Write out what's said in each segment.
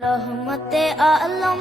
रहमते आलम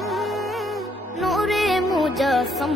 नूरे मुजस्सम,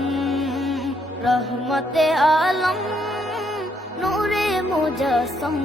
रहमते आलम नूरे मुजस्सम।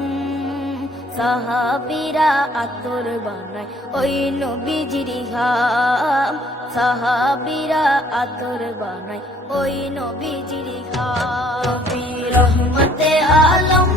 সাহাবীরা আতর বানায় ওই নবীজির ঘাম, সাহাবীরা আতর বানায় ওই নবীজির ঘাম। রহমতে আলম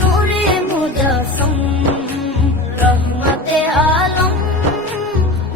নূরে মুজস্সম, রহমতে আলম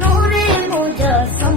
নূরে মুজস্সম।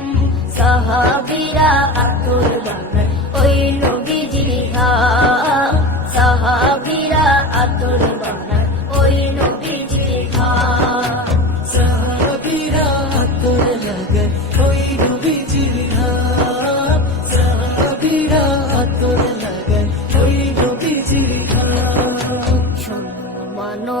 সাহাবীরা আতর বানায় ওই নবীজির ঘাম, সাহাবীরা আতর বানায় ওই নবীজির ঘাম। সাহাবীরা আতর লাগায় ওই নবীজির ঘাম, সাহাবীরা আতর লাগায় ওই নবীজির ঘাম। শোনো মানো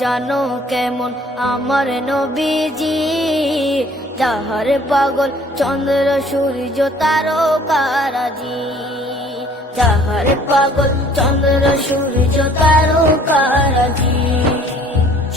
জানো কেমন আমার নবীজি, যাহার পাগল চন্দ্র সূর্য তারকারাজি, যাহার পাগল চন্দ্র সূর্য তারকারাজি।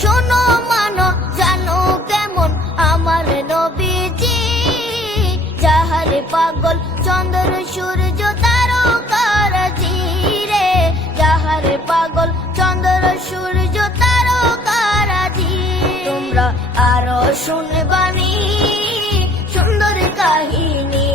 শোনো মানো জানো কেমন আমার নবীজি, যাহার পাগল চন্দ্র সূর্য তারকারাজি রে, যাহার পাগল চন্দ্র সূর্য তারকারাজি। তোমরা আরো শুনবানি সুন্দর কাহিনী,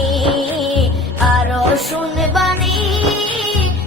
আরো শুনবানি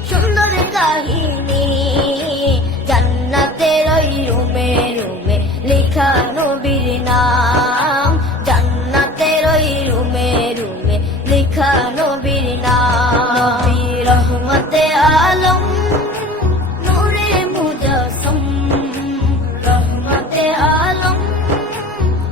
সুন্দর কাহিনী। জান্নাতের ওই রুমে রুমে লেখা নবীর নাম, জান্নাতের ওই রুমে রুমে লেখা নবীর নাম। রহমতে আলম নূরে মুজস্সম, রহমতে আলম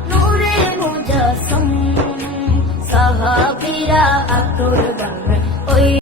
নূরে মুজস্সম। সাহাবীরা আতর বানায় ওই